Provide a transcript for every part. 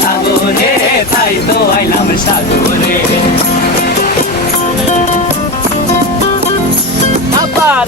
সাগরে, তাই তো আইলাম সাগরে। আবার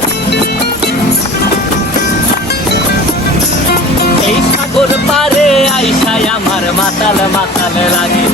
এই সাগর পারে আইসায় আমার মাতাল মাতাল লাগে,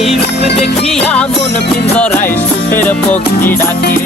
এই রূপ দেখিয়া মন পিঞ্জরায় সুখের পক্ষী ডাকে।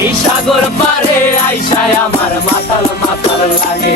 এই সাগর পারে আইসায় আমার মাতাল মাতাল লাগে,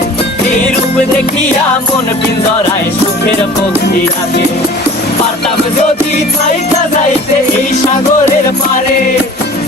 এই রূপ দেখিয়া মন পিঞ্জরায় সুখের পক্ষী ডাকে। পারতাম যদি থাইকা যাইতে এই সাগরের পারে,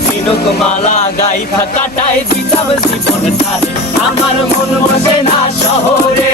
ঝিনুক মালা গাইথা কাটায় দিতাম জীবনটারে। আমার মন বসে না শহরে,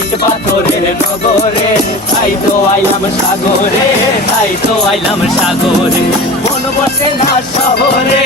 ইট পাথরের নগরে, তাই তো আইলাম সাগরে, তাই তো আইলাম সাগরে। মন বসে না শহরে,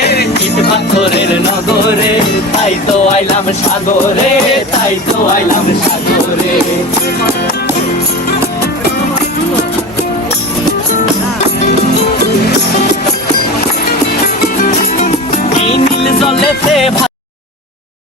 ইট পাথরের নগরে, তাই তো আইলাম সাগরে, তাই তো আইলাম সাগরে।